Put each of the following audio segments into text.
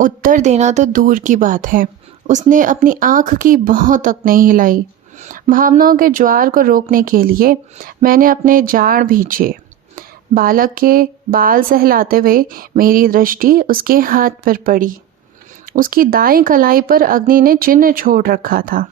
उत्तर देना तो दूर की बात है, उसने अपनी आँख की भौं तक नहीं हिलाई। भावनाओं के ज्वार को रोकने के लिए मैंने अपने जाड़ भींचे। बालक के बाल सहलाते हुए मेरी दृष्टि उसके हाथ पर पड़ी। उसकी दाईं कलाई पर अग्नि ने चिन्ह छोड़ रखा था।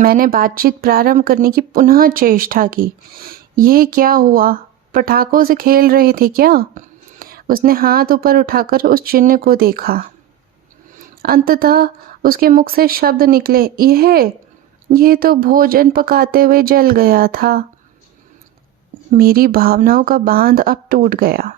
मैंने बातचीत प्रारंभ करने की पुनः चेष्टा की। ये क्या हुआ? पटाखों से खेल रहे थे क्या? उसने हाथ ऊपर उठाकर उस चिन्ह को देखा। अंततः उसके मुख से शब्द निकले, यह तो भोजन पकाते हुए जल गया था। मेरी भावनाओं का बांध अब टूट गया।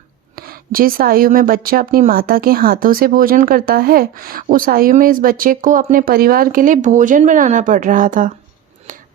जिस आयु में बच्चा अपनी माता के हाथों से भोजन करता है, उस आयु में इस बच्चे को अपने परिवार के लिए भोजन बनाना पड़ रहा था।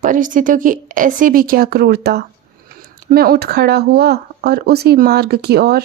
परिस्थितियों की ऐसी भी क्या क्रूरता। मैं उठ खड़ा हुआ और उसी मार्ग की ओर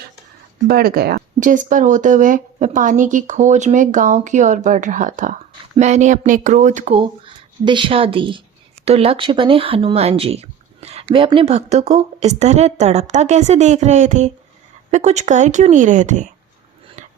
बढ़ गया जिस पर होते हुए मैं पानी की खोज में गांव की ओर बढ़ रहा था। मैंने अपने क्रोध को दिशा दी तो लक्ष्य बने हनुमान जी। वे अपने भक्तों को इस तरह तड़पता कैसे देख रहे थे? वे कुछ कर क्यों नहीं रहे थे?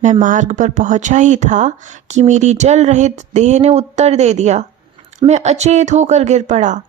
मैं मार्ग पर पहुंचा ही था कि मेरी जल रहित देह ने उत्तर दे दिया। मैं अचेत होकर गिर पड़ा।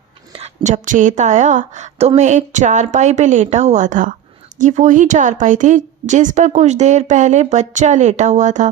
जब चेत आया तो मैं एक चारपाई पे लेटा हुआ था। ये वही चारपाई थी जिस पर कुछ देर पहले बच्चा लेटा हुआ था।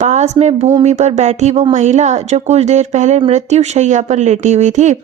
पास में भूमि पर बैठी वो महिला जो कुछ देर पहले मृत्यु शैया पर लेटी हुई थी।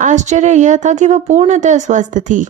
आश्चर्य यह था कि वह पूर्णतः स्वस्थ थी।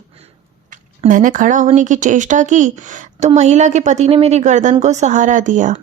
मैंने खड़ा होने की चेष्टा की तो महिला के पति ने मेरी गर्दन को सहारा दिया।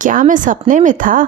क्या मैं सपने में था?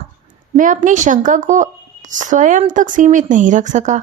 मैं अपनी शंका को स्वयं तक सीमित नहीं रख सका।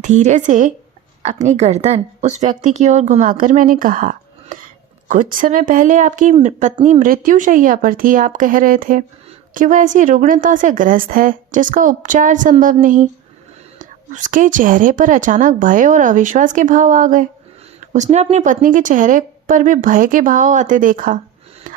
धीरे से अपनी गर्दन उस व्यक्ति की ओर घुमाकर मैंने कहा, कुछ समय पहले आपकी पत्नी मृत्यु शैया पर थी। आप कह रहे थे कि वह ऐसी रुग्णता से ग्रस्त है जिसका उपचार संभव नहीं। उसके चेहरे पर अचानक भय और अविश्वास के भाव आ गए। उसने अपनी पत्नी के चेहरे पर भी भय के भाव आते देखा।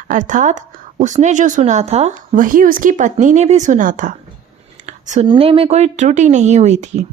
अर्थात उसने जो सुना था वही उसकी पत्नी ने भी सुना था। सुनने में कोई त्रुटि नहीं हुई थी।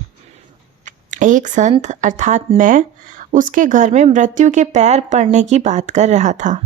एक संत अर्थात मैं उसके घर में मृत्यु के पैर पड़ने की बात कर रहा था।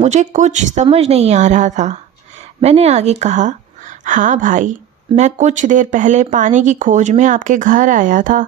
मुझे कुछ समझ नहीं आ रहा था। मैंने आगे कहा, हाँ भाई, मैं कुछ देर पहले पानी की खोज में आपके घर आया था।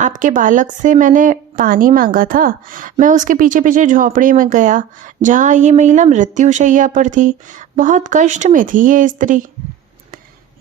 आपके बालक से मैंने पानी मांगा था। मैं उसके पीछे पीछे झोपड़ी में गया जहाँ ये महिला मृत्यु शैया पर थी। बहुत कष्ट में थी ये स्त्री।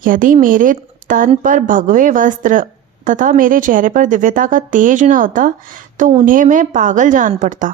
यदि मेरे तन पर भगवे वस्त्र तथा मेरे चेहरे पर दिव्यता का तेज न होता तो उन्हें मैं पागल जान पड़ता।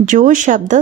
जो शब्द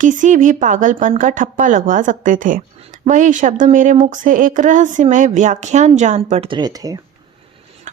किसी भी पागलपन का ठप्पा लगवा सकते थे, वही शब्द मेरे मुख से एक रहस्यमय व्याख्यान जान पड़ रहे थे।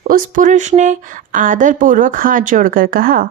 उस पुरुष ने आदरपूर्वक हाथ जोड़कर कहा,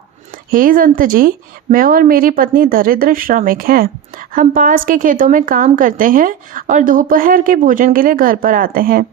हे संत जी, मैं और मेरी पत्नी दरिद्र श्रमिक हैं। हम पास के खेतों में काम करते हैं और दोपहर के भोजन के लिए घर पर आते हैं।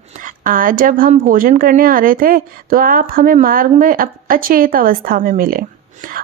आज जब हम भोजन करने आ रहे थे तो आप हमें मार्ग में अचेत अवस्था में मिले।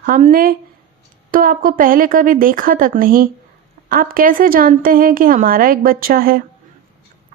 हमने तो आपको पहले कभी देखा तक नहीं। आप कैसे जानते हैं कि हमारा एक बच्चा है?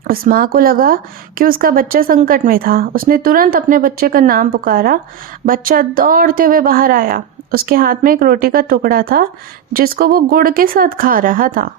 उस माँ को लगा कि उसका बच्चा संकट में था। उसने तुरंत अपने बच्चे का नाम पुकारा। बच्चा दौड़ते हुए बाहर आया। उसके हाथ में एक रोटी का टुकड़ा था जिसको वो गुड़ के साथ खा रहा था।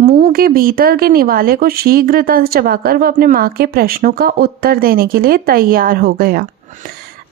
मुंह के भीतर के निवाले को शीघ्रता से चबाकर वह अपने माँ के प्रश्नों का उत्तर देने के लिए तैयार हो गया।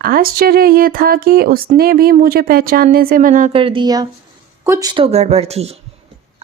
आश्चर्य यह था कि उसने भी मुझे पहचानने से मना कर दिया। कुछ तो गड़बड़ थी।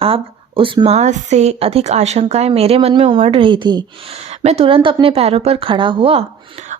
अब उस माँ से अधिक आशंकाएं मेरे मन में उमड़ रही थी। मैं तुरंत अपने पैरों पर खड़ा हुआ।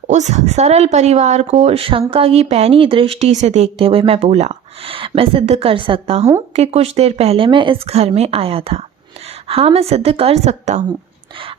उस सरल परिवार को शंका की पैनी दृष्टि से देखते हुए मैं बोला, मैं सिद्ध कर सकता हूँ कि कुछ देर पहले मैं इस घर में आया था। हाँ, मैं सिद्ध कर सकता हूँ।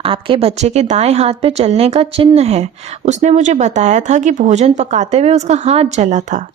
आपके बच्चे के दाएं हाथ पे चलने का चिन्ह है। उसने मुझे बताया था कि भोजन पकाते हुए उसका हाथ जला था।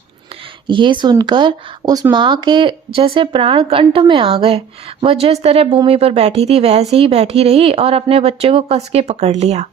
ये सुनकर उस माँ के जैसे प्राण कंठ में आ गए। वह जिस तरह भूमि पर बैठी थी वैसे ही बैठी रही और अपने बच्चे को कस के पकड़ लिया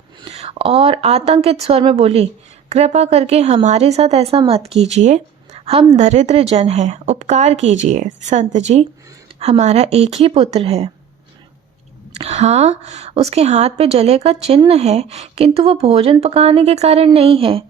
और आतंकित स्वर में बोली, कृपा करके हमारे साथ ऐसा मत कीजिए। हम दरिद्र जन हैं, उपकार कीजिए। संत जी, हमारा एक ही पुत्र है। हाँ, उसके हाथ पे जले का चिन्ह है, किंतु वो भोजन पकाने के कारण नहीं है।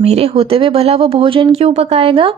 मेरे होते हुए भला वो भोजन क्यों पकाएगा?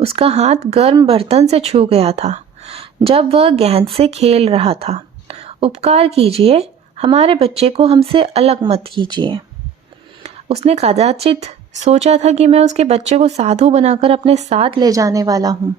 उसका हाथ गर्म बर्तन से छू गया था जब वह गेंद से खेल रहा था। उपकार कीजिए, हमारे बच्चे को हमसे अलग मत कीजिए। उसने कदाचित सोचा था कि मैं उसके बच्चे को साधु बनाकर अपने साथ ले जाने वाला हूँ।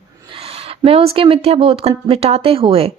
मैं उसके मिथ्याबोध को मिटाते हुए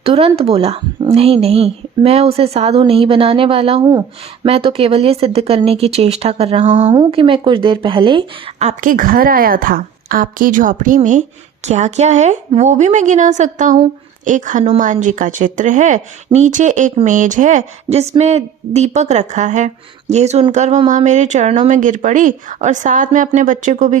तुरंत बोला, नहीं नहीं, मैं उसे साधु नहीं बनाने वाला हूँ। मैं तो केवल ये सिद्ध करने की चेष्टा कर रहा हूँ कि मैं कुछ देर पहले आपके घर आया था। आपकी झोपड़ी में क्या क्या है वो भी मैं गिना सकता हूँ। एक हनुमान जी का चित्र है, नीचे एक मेज है जिसमें दीपक रखा है। ये सुनकर वह माँ मेरे चरणों में गिर पड़ी और साथ में अपने बच्चे को भी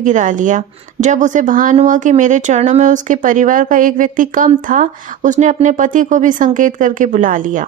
गिरा लिया। जब उसे भान हुआ कि मेरे चरणों में उसके परिवार का एक व्यक्ति कम था, उसने अपने पति को भी संकेत करके बुला लिया।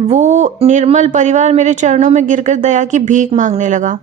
वो निर्मल परिवार मेरे चरणों में गिरकर दया की भीख मांगने लगा।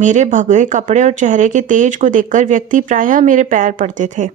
मेरे भगवे कपड़े और चेहरे के तेज को देखकर व्यक्ति प्रायः मेरे पैर पड़ते थे।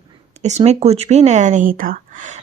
इसमें कुछ भी नया नहीं था,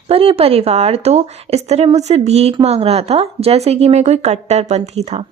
पर यह परिवार तो इस तरह मुझसे भीख मांग रहा था जैसे कि मैं कोई कट्टरपंथी था।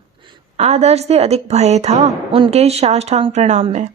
आदर से अधिक भय था उनके साष्टांग प्रणाम में।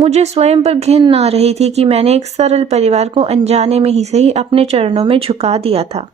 मुझे स्वयं पर घिन आ रही थी कि मैंने एक सरल परिवार को अनजाने में ही सही अपने चरणों में झुका दिया था।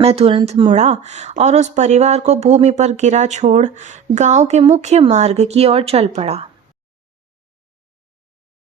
मैं तुरंत मुड़ा और उस परिवार को भूमि पर गिरा छोड़ गांव के मुख्य मार्ग की ओर चल पड़ा।